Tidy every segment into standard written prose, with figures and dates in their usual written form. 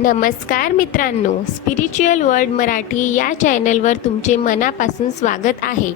नमस्कार मित्रांनो, spiritual world Marathi या चॅनलवर तुमचे मनापासून स्वागत आहे।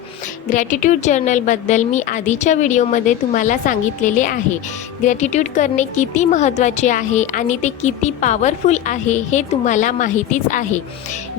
ग्रॅटिट्यूड जर्नलबद्दल मी आधीच्या व्हिडिओमध्ये तुम्हाला सांगितलेले आहे। ग्रॅटिट्यूड करणे किती महत्त्वाचे आहे आणि ते किती पॉवरफुल आहे हे तुम्हाला माहितीच आहे।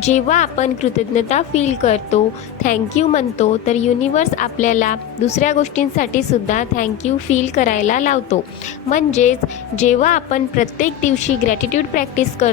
जेव्हा आपण कृतज्ञता फील करतो, थँक्यू म्हणतो, तर युनिवर्स आपल्याला दुसऱ्या गोष्टींसाठी सुद्धा थँक्यू फील करायला लावतो। म्हणजेच जेव्हा आपण प्रत्येक दिवशी ग्रॅटिट्यूड प्रॅक्टिस करतो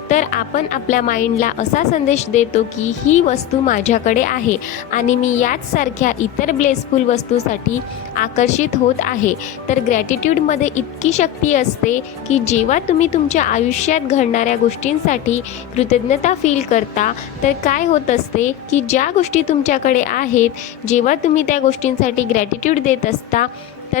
तर आपण आपल्या माइंडला असा संदेश देतो की ही वस्तू माझ्याकडे आहे आणि मी याच सारख्या इतर ब्लेसफुल वस्तूसाठी आकर्षित होत आहे। तर ग्रॅटिट्यूडमध्ये इतकी शक्ती असते की जेव्हा तुम्ही तुमच्या आयुष्यात घडणाऱ्या गोष्टींसाठी कृतज्ञता फील करता तर काय होत असते की ज्या गोष्टी तुमच्याकडे आहेत, जेव्हा तुम्ही त्या गोष्टींसाठी ग्रॅटिट्यूड देत असता तर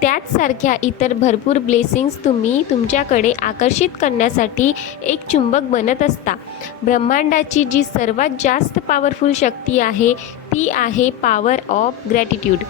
त्याच सारख्या इतर भरपूर ब्लेसिंग्स तुम्ही तुमच्याकडे आकर्षित करण्यासाठी एक चुंबक बनत असता। ब्रह्मांडाची जी सर्वात जास्त पॉवरफुल शक्ती आहे ती आहे पॉवर ऑफ ग्रॅटिट्यूड।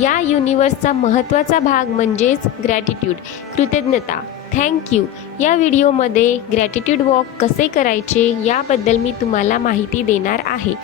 या युनिवर्सचा महत्त्वाचा भाग म्हणजेच ग्रॅटिट्यूड, कृतज्ञता, थँक्यू। या व्हिडिओमध्ये ग्रॅटिट्यूड वॉक कसे करायचे याबद्दल मी तुम्हाला माहिती देणार आहे।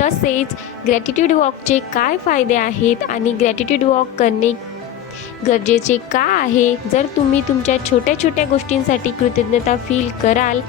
तसेच ग्रॅटिट्यूड वॉकचे काय फायदे आहेत आणि ग्रॅटिट्यूड वॉक करणे गरजेचे का आहे। जर तुम्ही तुमच्या छोट्या छोट्या गोष्टींसाठी कृतज्ञता फील कराल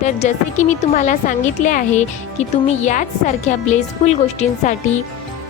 तर जसे की मी तुम्हाला सांगितले आहे की तुम्ही याच सारख्या ब्लेसफुल गोष्टींसाठी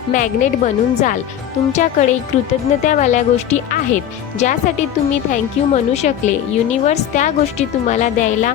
मॅग्नेट बनून जाल। तुमच्याकडे कृतज्ञतावाल्या गोष्टी आहेत ज्यासाठी तुम्ही थँक्यू म्हणू शकले। युनिवर्स त्या गोष्टी तुम्हाला द्यायला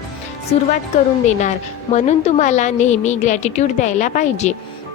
सुरुवात करून देणार, म्हणून तुम्हाला नेहमी ग्रॅटिट्यूड द्यायला पाहिजे।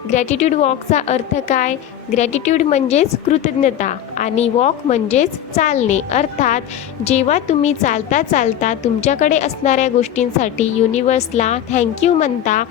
ग्रॅटिट्यूड वॉकचा अर्थ काय? ग्रॅटिट्यूड म्हणजेच कृतज्ञता आणि वॉक म्हणजेच चालणे। अर्थात जेव्हा तुम्ही चालता चालता तुमच्याकडे असणाऱ्या गोष्टींसाठी युनिवर्सला थँक्यू म्हणता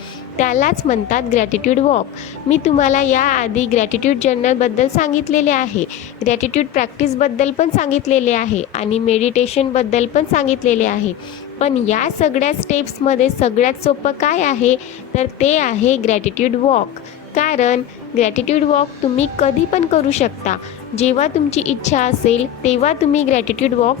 त्यालाच म्हणतात ग्रॅटिट्यूड वॉक। मी तुम्हाला याआधी ग्रॅटिट्यूड जर्नलबद्दल सांगितलेले आहे, ग्रॅटिट्यूड प्रॅक्टिसबद्दल पण सांगितलेले आहे आणि मेडिटेशनबद्दल पण सांगितलेले आहे। पण या सगळ्या स्टेप्समध्ये सगळ्यात सोपं काय आहे तर ते आहे ग्रॅटिट्यूड वॉक। कारण ग्रॅटिट्यूड वॉक तुम्ही कधी पण करू शकता। जेव्हा तुमची इच्छा असेल तेव्हा तुम्ही ग्रॅटिट्यूड वॉक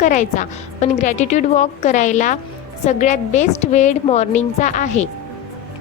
करायचा। पण ग्रॅटिट्यूड वॉक करायला सगळ्यात बेस्ट वेळ मॉर्निंगचा आहे।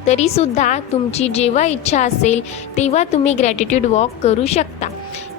तरीसुद्धा तुमची जेव्हा इच्छा असेल तेव्हा तुम्ही ग्रॅटिट्यूड वॉक करू शकता।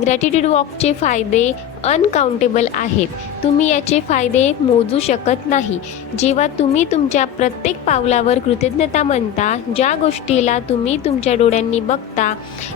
ग्रॅटिट्यूड वॉकचे फायदे अनकाउंटेबल आहेत, तुम्ही याचे फायदे मोजू शकत नाही। जेव्हा तुम्ही तुमच्या प्रत्येक पावलावर कृतज्ञता म्हणता, ज्या गोष्टीला तुम्ही तुमच्या डोळ्यांनी बघता,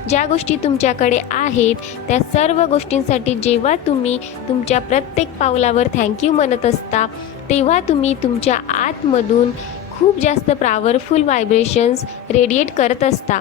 ज्या गोष्टी तुमच्याकडे आहेत त्या सर्व गोष्टींसाठी जेव्हा तुम्ही तुमच्या प्रत्येक पावलावर थँक्यू म्हणत असता तेव्हा तुम्ही तुमच्या आतमधून खूप जास्त पॉवरफुल व्हायब्रेशन्स रेडिएट करत असता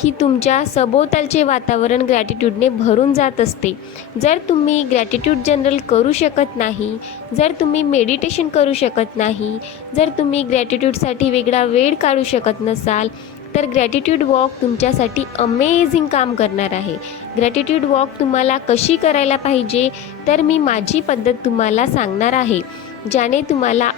की तुमच्या सभोवतालचे वातावरण ग्रॅटिट्यूडने भरून जात असते। जर तुम्ही ग्रॅटिट्यूड जर्नल करू शकत नाही, जर तुम्ही मेडिटेशन करू शकत नाही, जर तुम्ही ग्रॅटिट्यूडसाठी वेगळा वेळ काढू शकत नसाल तर ग्रॅटिट्यूड वॉक तुमच्यासाठी अमेझिंग काम करणार आहे। ग्रॅटिट्यूड वॉक तुम्हाला कशी करायला पाहिजे तर मी माझी पद्धत तुम्हाला सांगणार आहे, ज्याने तुम्हाला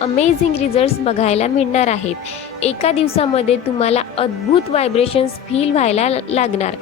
अमेझिंग रिझल्ट्स बघायला मिळणार आहेत। एका दिवसामध्ये तुम्हाला अद्भुत व्हायब्रेशन्स फील व्हायला लागणार।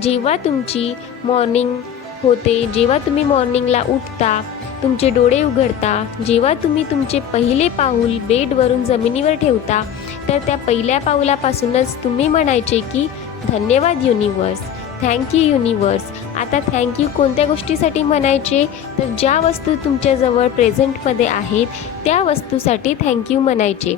जेव्हा तुमची मॉर्निंग होते, जेव्हा तुम्ही मॉर्निंगला उठता, तुमचे डोळे उघडता, जेव्हा तुम्ही तुमचे पहिले पाऊल बेडवरून जमिनीवर ठेवता तर त्या पहिल्या पाऊलापासूनच तुम्ही म्हणायचे की धन्यवाद युनिवर्स, थँक्यू युनिवर्स। आता थँक्यू कोणत्या गोष्टीसाठी म्हणायचे तर ज्या वस्तू तुमच्याजवळ प्रेझेंटमध्ये आहेत त्या वस्तूसाठी थँक्यू म्हणायचे।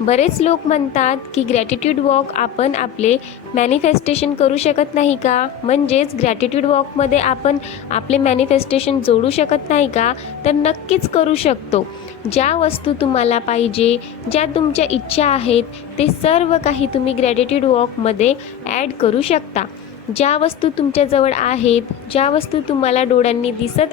बरेच लोक म्हणतात की ग्रॅटिट्यूड वॉक आपण आपले मॅनिफेस्टेशन करू शकत नाही का? म्हणजेच ग्रॅटिट्यूड वॉकमध्ये आपण आपले मॅनिफेस्टेशन जोडू शकत नाही का? तर नक्कीच करू शकतो। ज्या वस्तू तुम्हाला पाहिजे, ज्या तुमच्या इच्छा आहेत ते सर्व काही तुम्ही ग्रॅटिट्यूड वॉकमध्ये ॲड करू शकता। ज्या वस्तू तुमच्याजवळ आहेत, ज्या वस्तू तुम्हाला डोळ्यांनी दिसत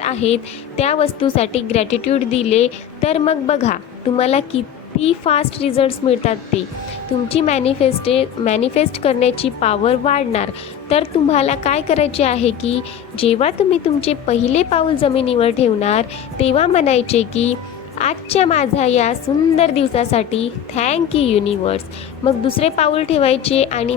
आहेत त्या वस्तूसाठी ग्रॅटिट्यूड दिले तर मग बघा तुम्हाला किती फास्ट रिझल्ट्स मिळतात। ते तुमची मॅनिफेस्ट करण्याची पॉवर वाढणार। तर तुम्हाला काय करायचे आहे की जेव्हा तुम्ही तुमचे पहिले पाऊल जमिनीवर ठेवणार तेव्हा म्हणायचे की आजच्या माझ्या या सुंदर दिवसासाठी थँक्यू युनिवर्स। मग दुसरे पाऊल ठेवायचे आणि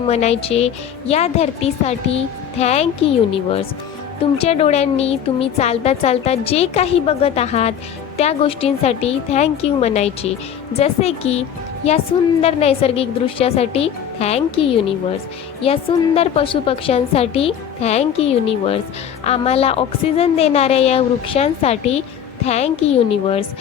म्हणायचे या धरतीसाठी थँक्यू युनिवर्स। तुमच्या डोळ्यांनी तुम्ही चालता चालता जे काही बघत आहात त्या गोष्टींसाठी थँक्यू म्हणायचे। जसे की या सुंदर नैसर्गिक दृश्यासाठी थँक यू युनिवर्स. या सुंदर पशुपक्ष्यांसाठी थँक यू युनिवर्स. आम्हाला ऑक्सिजन देणाऱ्या या वृक्षांसाठी थँक यू युनिवर्स.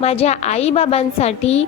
माझ्या आईबाबांसाठी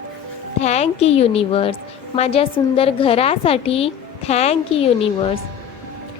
थँक यू युनिवर्स. माझ्या सुंदर घरासाठी थँक यू युनिवर्स.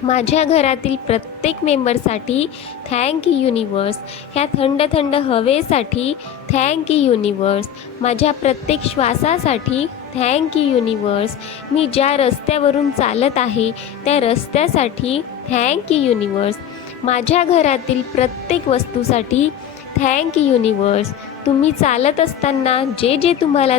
माझ्या घरातील प्रत्येक मेंबरसाठी थँक यू युनिवर्स. ह्या थंड थंड हवेसाठी थँक यू युनिवर्स. माझ्या प्रत्येक श्वासासाठी थँक यू युनिवर्स. मी ज्या रस्त्यावरून चालत आहे त्या रस्त्यासाठी थँक यू युनिवर्स. माझ्या घरातील प्रत्येक वस्तूसाठी थँक यू युनिवर्स. तुम्ही चालत असताना जे जे तुम्हाला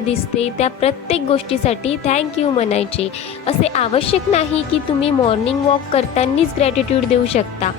दिसते त्या प्रत्येक गोष्टीसाठी थँक यू म्हणायचे. असे आवश्यक नाही की तुम्ही मॉर्निंग वॉक करतानाच ग्रॅटिट्यूड देऊ शकता.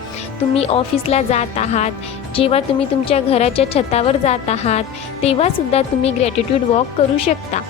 तुम्ही ऑफिसला जात आहात, जेव्हा तुम्ही तुमच्या घराच्या छतावर जात आहात तेव्हासुद्धा तुम्ही ग्रॅटिट्यूड वॉक करू शकता.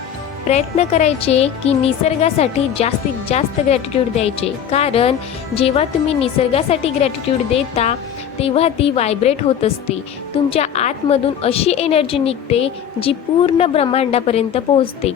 प्रयत्न करायचे की निसर्गासाठी जास्तीत जास्त ग्रॅटिट्यूड द्यायचे, कारण जेव्हा तुम्ही निसर्गासाठी ग्रॅटिट्यूड देता तेव्हा ती व्हायब्रेट होत असते. तुमच्या आतमधून अशी एनर्जी निघते जी पूर्ण ब्रह्मांडापर्यंत पोहोचते.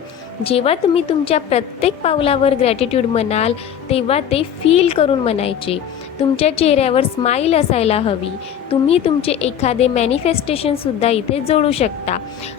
जेव्हा तुम्ही तुमच्या प्रत्येक पावलावर ग्रॅटिट्यूड म्हणाल तेव्हा ते फील करून म्हणायचे. तुमच्या चेहऱ्यावर स्माईल असायला हवी. तुम्ही तुमचे एखादे मॅनिफेस्टेशनसुद्धा इथे जोडू शकता.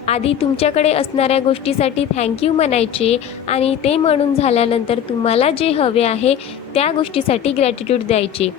आधी तुमच्याकडे असणाऱ्या गोष्टीसाठी थँक्यू म्हणायचे आणि ते म्हणून झाल्यानंतर तुम्हाला जे हवे आहे त्या गोष्टीसाठी ग्रॅटिट्यूड द्यायचे.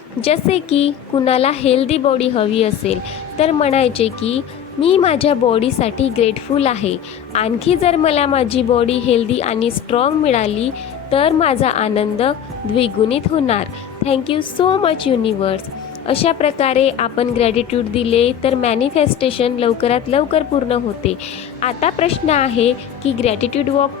जसे की कुणाला हेल्दी बॉडी हवी असेल तर म्हणायचे की मी माझ्या बॉडीसाठी ग्रेटफुल आहे. आणखी जर मला माझी बॉडी हेल्दी आणि स्ट्रॉंग मिळाली तर माझा आनंद द्विगुणित होणार. Thank you so much universe. अशा प्रकारे आपण ग्रॅटिट्यूड दिले तर मॅनिफेस्टेशन लवकरात लवकर पूर्ण होते. आता प्रश्न आहे की ग्रॅटिट्यूड वॉक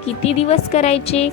किती दिवस करायचे?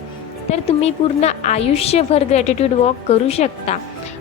तर तुम्ही पूर्ण आयुष्यभर ग्रॅटिट्यूड वॉक करू शकता.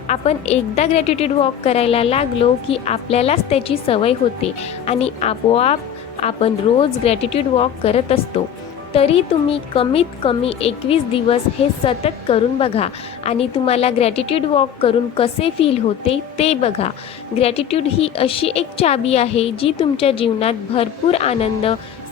आपण एकदा ग्रॅटिट्यूड वॉक करायला लागलो की आपल्यालाच त्याची सवय होते आणि आपोआप आपण रोज ग्रॅटिट्यूड वॉक करत असतो. तरी तुम्ही कमीत कमी 21 दिवस हे सतत करून बघा आणि तुम्हाला ग्रॅटिट्यूड वॉक करून कसे फील होते ते बघा. ग्रॅटिट्यूड ही अशी एक चाबी आहे जी तुमच्या जीवनात भरपूर आनंद,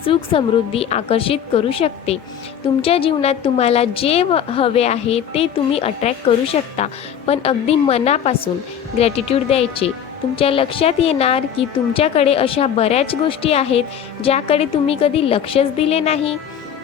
सुख, समृद्धी आकर्षित करू शकते. तुमच्या जीवनात तुम्हाला जे हवे आहे ते तुम्ही अट्रॅक्ट करू शकता, पण अगदी मनापासून ग्रॅटिट्यूड द्यायचे. तुमच्या लक्षात येणार की तुमच्याकडे अशा बऱ्याच गोष्टी आहेत ज्याकडे तुम्ही कधी लक्षच दिले नाही.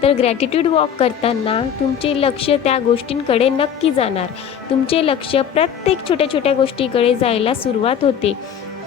तर ग्रॅटिट्यूड वॉक करताना तुमचे लक्ष त्या गोष्टींकडे नक्की जाणार. तुमचे लक्ष प्रत्येक छोट्या छोट्या गोष्टीकडे जायला सुरुवात होते.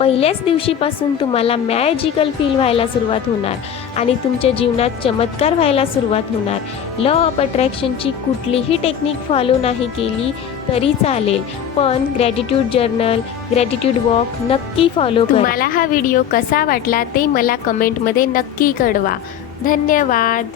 पहिल्याच दिवशीपासून तुम्हाला मॅजिकल फील व्हायला सुरुवात होणार आणि तुमच्या जीवनात चमत्कार व्हायला सुरुवात होणार. लॉ ऑफ अट्रॅक्शनची कुठलीही टेक्निक फॉलो नाही केली तरी चालेल, पण ग्रॅटिट्यूड जर्नल, ग्रॅटिट्यूड वॉक नक्की फॉलो करा. तुम्हाला हा व्हिडिओ कसा वाटला ते मला कमेंटमध्ये नक्की कळवा. धन्यवाद.